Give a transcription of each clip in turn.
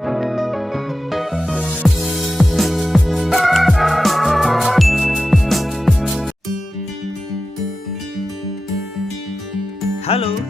Halo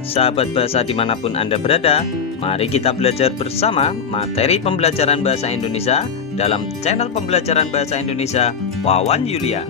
sahabat bahasa dimanapun Anda berada, mari kita belajar bersama materi pembelajaran bahasa Indonesia dalam channel pembelajaran bahasa Indonesia Wawan Yulia.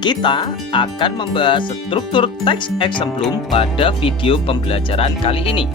Kita akan membahas struktur teks exemplum pada video pembelajaran kali ini.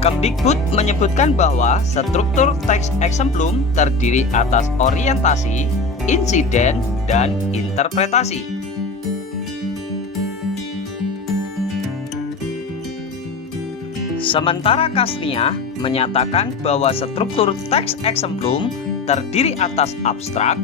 Kemdikbud menyebutkan bahwa struktur teks exemplum terdiri atas orientasi, insiden, dan interpretasi. Sementara Kasniah menyatakan bahwa struktur teks exemplum terdiri atas abstrak,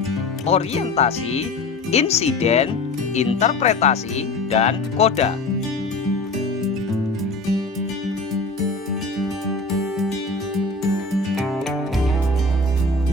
orientasi, insiden, interpretasi, dan koda.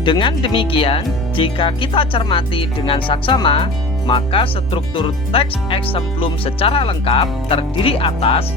Dengan demikian, jika kita cermati dengan saksama, maka struktur teks exemplum secara lengkap terdiri atas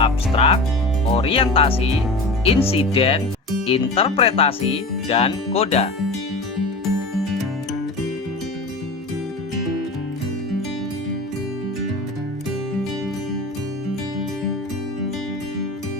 abstrak, orientasi, insiden, interpretasi, dan koda.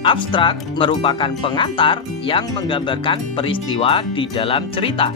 Abstrak merupakan pengantar yang menggambarkan peristiwa di dalam cerita.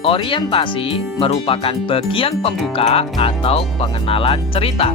Orientasi merupakan bagian pembuka atau pengenalan cerita.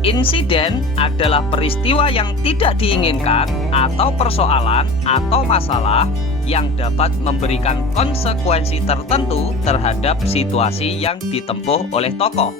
Insiden adalah peristiwa yang tidak diinginkan atau persoalan atau masalah yang dapat memberikan konsekuensi tertentu terhadap situasi yang ditempuh oleh tokoh.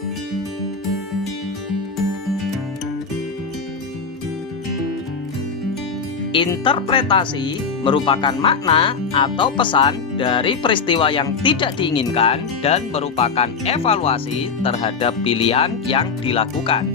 Interpretasi merupakan makna atau pesan dari peristiwa yang tidak diinginkan dan merupakan evaluasi terhadap pilihan yang dilakukan.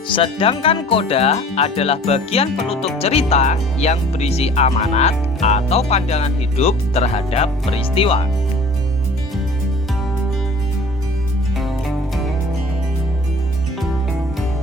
Sedangkan koda adalah bagian penutup cerita yang berisi amanat atau pandangan hidup terhadap peristiwa.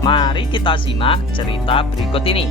Mari kita simak cerita berikut ini.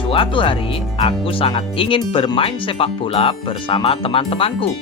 Suatu hari, aku sangat ingin bermain sepak bola bersama teman-temanku.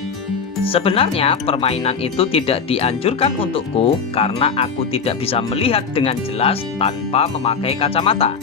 Sebenarnya permainan itu tidak dianjurkan untukku karena aku tidak bisa melihat dengan jelas tanpa memakai kacamata.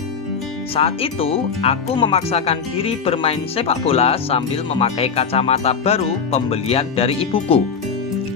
Saat itu, aku memaksakan diri bermain sepak bola sambil memakai kacamata baru pembelian dari ibuku.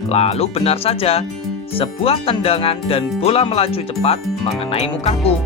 Lalu benar saja, sebuah tendangan dan bola melaju cepat mengenai mukaku.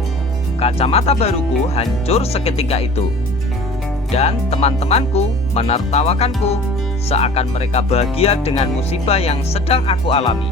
Kacamata baruku hancur seketika itu. Dan teman-temanku menertawakanku seakan mereka bahagia dengan musibah yang sedang aku alami.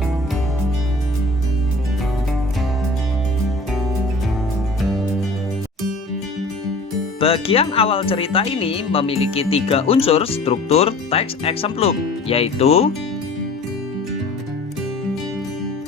Bagian awal cerita ini memiliki 3 unsur struktur teks exemplum, yaitu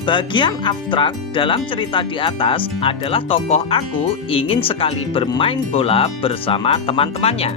bagian abstrak dalam cerita di atas adalah tokoh aku ingin sekali bermain bola bersama teman-temannya.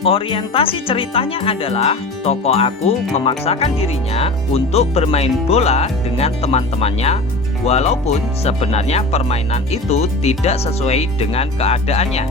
Orientasi ceritanya adalah tokoh aku memaksakan dirinya untuk bermain bola dengan teman-temannya walaupun sebenarnya permainan itu tidak sesuai dengan keadaannya.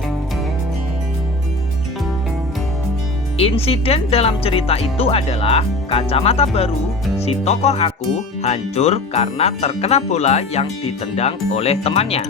Insiden dalam cerita itu adalah kacamata baru si tokoh aku hancur karena terkena bola yang ditendang oleh temannya.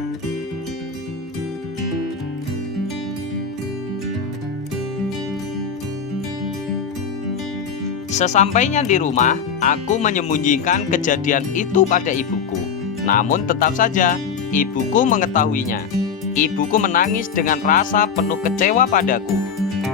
Sesampainya di rumah, aku menyembunyikan kejadian itu pada ibuku. Namun tetap saja, ibuku mengetahuinya. Ibuku menangis dengan rasa penuh kecewa padaku.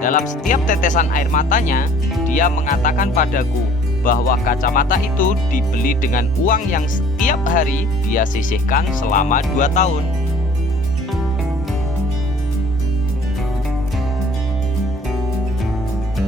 Dalam setiap tetesan air matanya, dia mengatakan padaku bahwa kacamata itu dibeli dengan uang yang setiap hari dia sisihkan selama 2 tahun.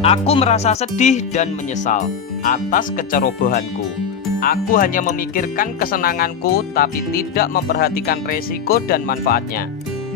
Aku merasa sedih dan menyesal atas kecerobohanku. Aku hanya memikirkan kesenanganku tapi tidak memperhatikan resiko dan manfaatnya.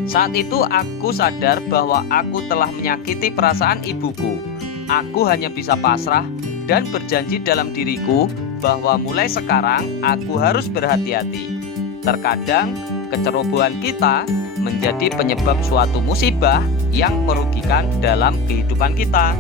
Saat itu aku sadar bahwa aku telah menyakiti perasaan ibuku. Aku hanya bisa pasrah dan berjanji dalam diriku bahwa mulai sekarang aku harus berhati-hati. Terkadang kecerobohan kita menjadi penyebab suatu musibah yang merugikan dalam kehidupan kita.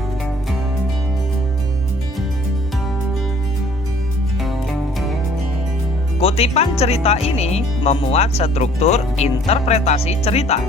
Kutipan cerita ini memuat struktur interpretasi cerita.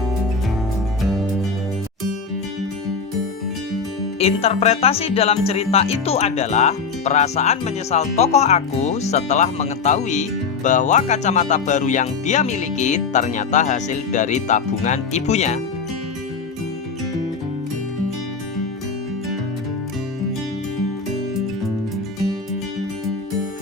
Interpretasi dalam cerita itu adalah perasaan menyesal tokoh aku setelah mengetahui bahwa kacamata baru yang dia miliki ternyata hasil dari tabungan ibunya.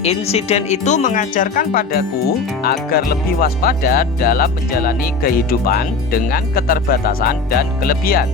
Insiden itu mengajarkan padaku agar lebih waspada dalam menjalani kehidupan dengan keterbatasan dan kelebihan.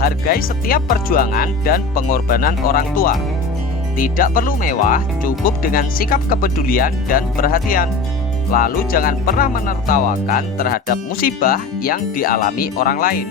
Hargai setiap perjuangan dan pengorbanan orang tua. Tidak perlu mewah, cukup dengan sikap kepedulian dan perhatian. Lalu jangan pernah menertawakan terhadap musibah yang dialami orang lain.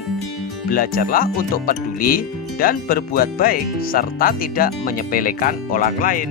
Belajarlah untuk peduli dan berbuat baik serta tidak menyepelekan orang lain.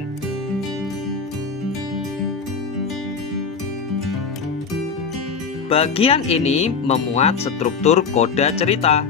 Bagian ini memuat struktur koda cerita.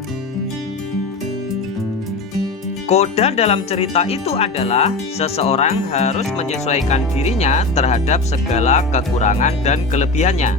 Koda dalam cerita itu adalah seseorang harus menyesuaikan dirinya terhadap segala kekurangan dan kelebihannya,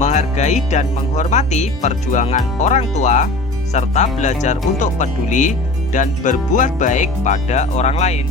menghargai dan menghormati perjuangan orang tua, serta belajar untuk peduli dan berbuat baik pada orang lain.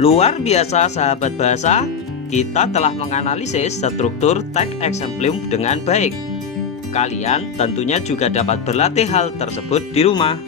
Luar biasa sahabat bahasa, kita telah menganalisis struktur teks exemplum dengan baik. Kalian tentunya juga dapat berlatih hal tersebut di rumah.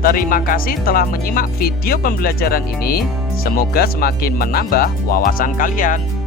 Terima kasih telah menyimak video pembelajaran ini. Semoga semakin menambah wawasan kalian.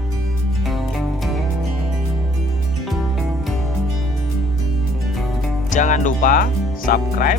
Jangan lupa subscribe,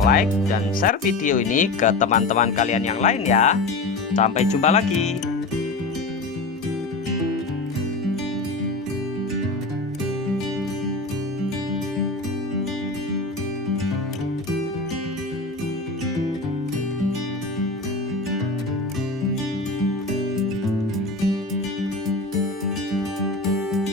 like, dan share video ini ke teman-teman kalian yang lain ya. Sampai jumpa lagi.